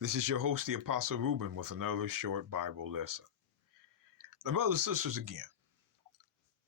This is your host, the Apostle Reuben, with another short Bible lesson. Now, brothers and sisters, again,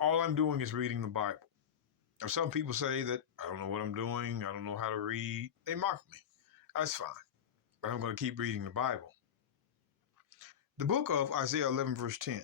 all I'm doing is reading the Bible. Now, some people say that I don't know what I'm doing, I don't know how to read. They mock me. That's fine. But I'm going to keep reading the Bible. The book of Isaiah 11, verse 10.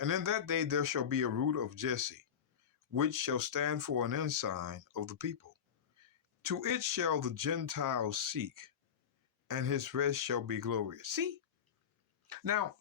And in that day there shall be a root of Jesse, which shall stand for an ensign of the people. To it shall the Gentiles seek, and his rest shall be glorious. See? Now,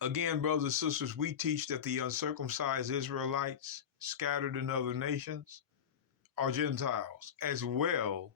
again, brothers and sisters, we teach that the uncircumcised Israelites scattered in other nations are Gentiles, as well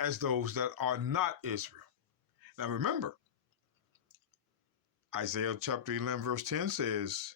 as those that are not Israel. Now remember, Isaiah chapter 11, verse 10 says,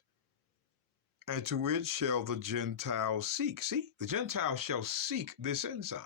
and to it shall the Gentiles seek. See, the Gentiles shall seek this ensign.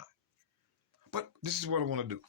But this is what I want to do.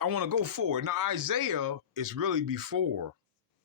I want to go forward. Now, Isaiah is really before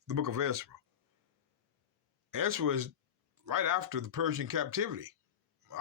the book of Ezra. Ezra is right after the Persian captivity.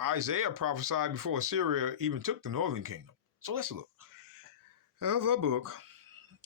Isaiah prophesied before Assyria even took the northern kingdom. So let's look at the book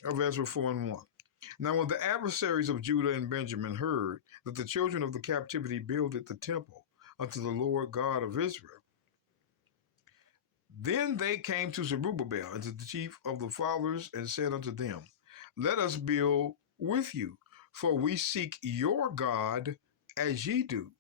of Ezra 4:1. Now, when the adversaries of Judah and Benjamin heard that the children of the captivity builded the temple unto the Lord God of Israel, then they came to Zerubbabel and to the chief of the fathers and said unto them, let us build with you, for we seek your God as ye do.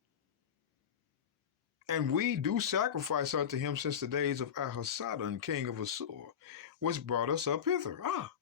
And we do sacrifice unto him since the days of Ahasuerus, king of Assur, which brought us up hither.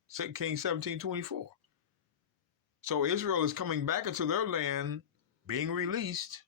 2 Kings 17:24. So Israel is coming back into their land, being released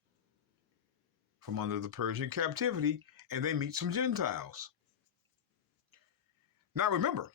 from under the Persian captivity, and they meet some Gentiles. Now remember,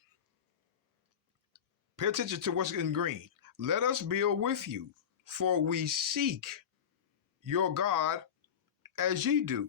pay attention to what's in green. Let us build with you, for we seek your God as ye do,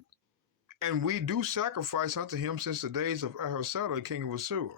and we do sacrifice unto him since the days of Ahasuerus, king of Assur,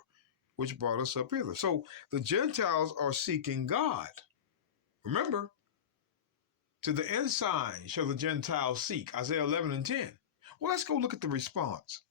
which brought us up hither. So the Gentiles are seeking God. Remember, to the ensign shall the Gentiles seek, Isaiah 11 and 10. Well, let's go look at the response.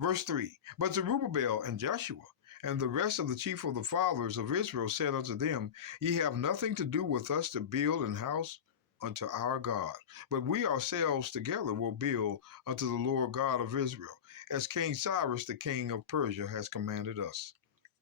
Verse 3, but Zerubbabel and Joshua and the rest of the chief of the fathers of Israel said unto them, ye have nothing to do with us to build an house unto our God, but we ourselves together will build unto the Lord God of Israel, as King Cyrus, the king of Persia, has commanded us.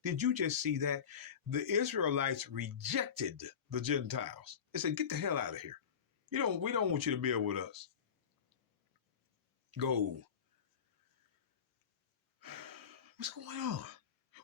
Did you just see that? The Israelites rejected the Gentiles. They said, get the hell out of here. We don't want you to build with us. Go. What's going on?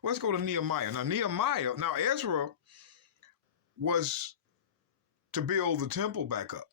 Well, let's go to Nehemiah. Now Ezra was to build the temple back up,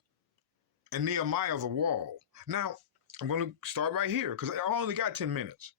and Nehemiah the wall. Now, I'm going to start right here because I only got 10 minutes.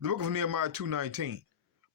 The book of Nehemiah 2:19.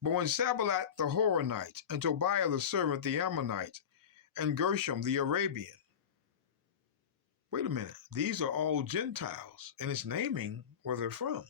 But when Sanballat the Horonite and Tobiah the servant, the Ammonite, and Gershom the Arabian. Wait a minute. These are all Gentiles, and it's naming where they're from.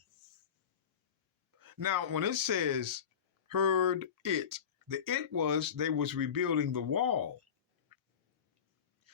Now, when it says heard it, the it was they was rebuilding the wall.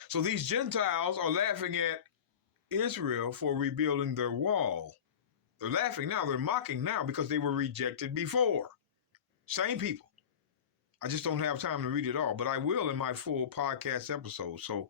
So these Gentiles are laughing at Israel for rebuilding their wall. They're laughing now. They're mocking now because they were rejected before. Same people. I just don't have time to read it all, but I will in my full podcast episode. So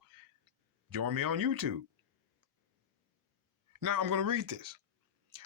join me on YouTube. Now I'm going to read this.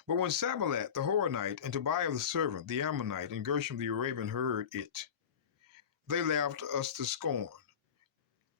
But when Sanballat the Horonite and Tobiah the servant, the Ammonite, and Gershom the Arabian heard it, they laughed us to scorn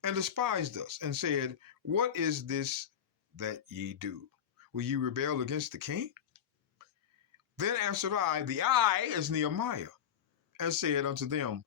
and despised us and said, what is this that ye do? Will ye rebel against the king? Then answered I, the I is Nehemiah, and said unto them,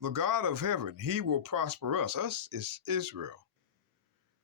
the God of heaven, he will prosper us. Us is Israel.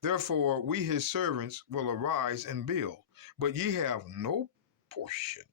Therefore we his servants will arise and build. But ye have no portion,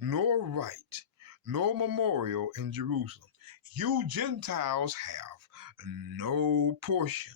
nor right, nor memorial in Jerusalem. You Gentiles have no portion,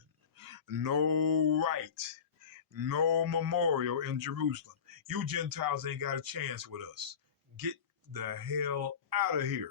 no right, no memorial in Jerusalem. You Gentiles ain't got a chance with us. Get the hell out of here.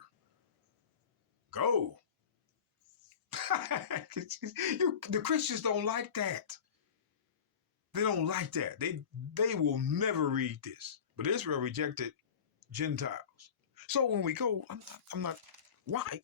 Go. The Christians don't like that. They don't like that. They will never read this. But Israel rejected Gentiles. So when we go, I'm not, why?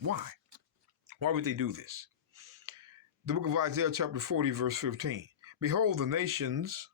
Why? Why would they do this? The book of Isaiah chapter 40, verse 15. Behold, the nations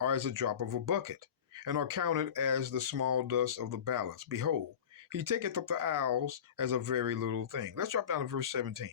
are as a drop of a bucket, and are counted as the small dust of the balance. Behold, he taketh up the isles as a very little thing. Let's drop down to verse 17.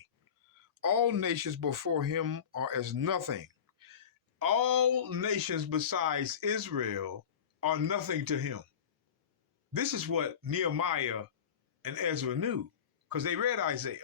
All nations before him are as nothing. All nations besides Israel are nothing to him. This is what Nehemiah and Ezra knew, because they read Isaiah.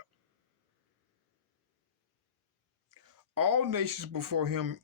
All nations before him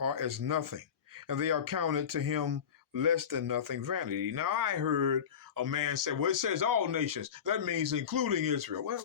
are as nothing, and they are counted to him less than nothing vanity. Now I heard a man say, well, it says all nations. That means including Israel. Well,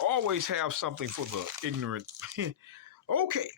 always have something for the ignorant. Okay.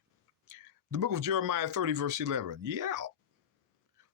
The book of Jeremiah 30, verse 11. Yeah.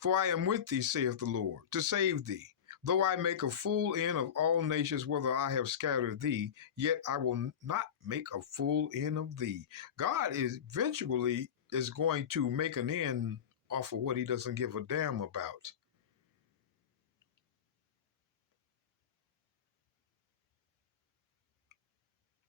For I am with thee, saith the Lord, to save thee. Though I make a full end of all nations, whether I have scattered thee, yet I will not make a full end of thee. God is eventually is going to make an end off of what he doesn't give a damn about.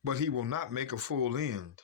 But he will not make a full end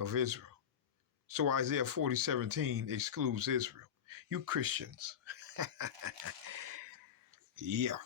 of Israel. So Isaiah 40:17 excludes Israel. You Christians. Yeah.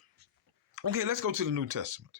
Okay, let's go to the New Testament.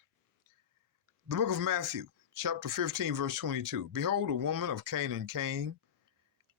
The book of Matthew, chapter 15, verse 22. Behold, a woman of Canaan came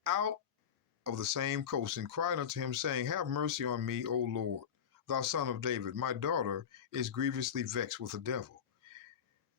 out of the same coast and cried unto him, saying, Have mercy on me, O Lord, thou son of David. My daughter is grievously vexed with the devil.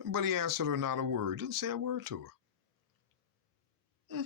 But he answered her not a word. Didn't say a word to her.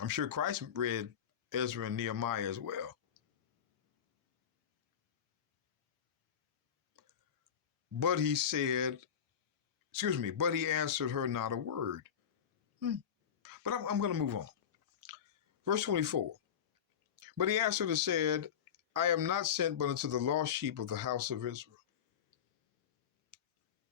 I'm sure Christ read Ezra and Nehemiah as well. But he answered her not a word. But I'm going to move on. Verse 24. But he answered and said, I am not sent but unto the lost sheep of the house of Israel.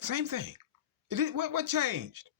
Same thing. What changed?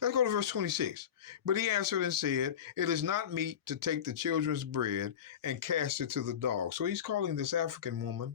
Let's go to verse 26. But he answered and said, It is not meet to take the children's bread and cast it to the dogs. So he's calling this African woman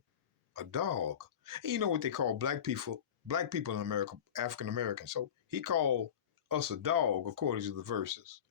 a dog. And you know what they call black people in America, African Americans. So he called us a dog according to the verses.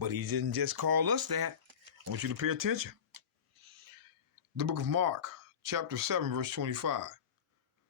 But he didn't just call us that. I want you to pay attention. The book of Mark, chapter 7, verse 25.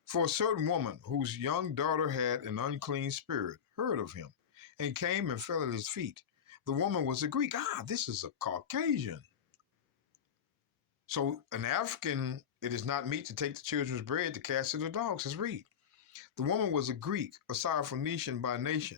For a certain woman whose young daughter had an unclean spirit heard of him and came and fell at his feet. The woman was a Greek. This is a Caucasian. So an African, it is not meet to take the children's bread to cast it to the dogs. Let's read. The woman was a Greek, a Syrophoenician by nation,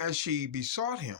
and she besought him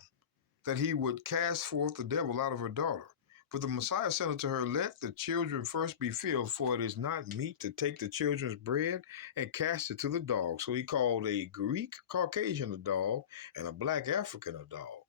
that he would cast forth the devil out of her daughter. But the Messiah said unto her, Let the children first be filled, for it is not meet to take the children's bread and cast it to the dogs. So he called a Greek Caucasian a dog and a black African a dog.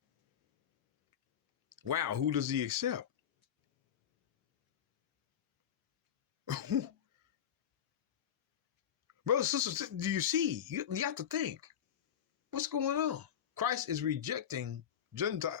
Wow, who does he accept? Brothers and sisters, do you see? You have to think. What's going on? Christ is rejecting Gentiles.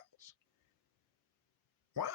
Why?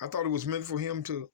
I thought it was meant for him to...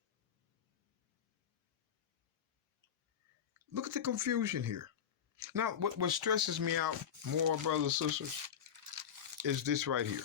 Look at the confusion here. Now, what stresses me out more, brothers and sisters, is this right here.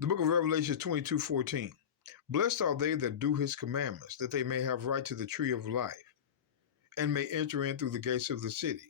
The book of Revelation 22:14. Blessed are they that do his commandments, that they may have right to the tree of life, and may enter in through the gates of the city.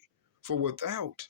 For without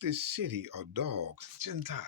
this city are dogs, Gentiles.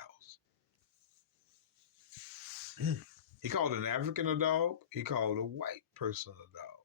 He called an African a dog. He called a white person a dog.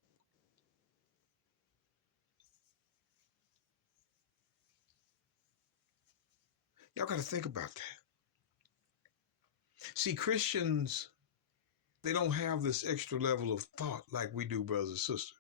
Y'all got to think about that. See, Christians, they don't have this extra level of thought like we do, brothers and sisters.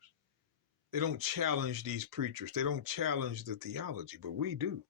They don't challenge these preachers. They don't challenge the theology, but we do.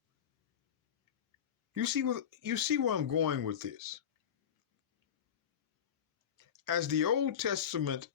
You see where I'm going with this. As the Old Testament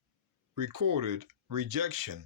recorded rejection,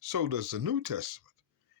so does the New Testament.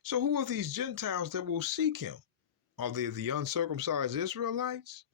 So who are these Gentiles that will seek him? Are they the uncircumcised Israelites?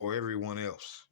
or everyone else.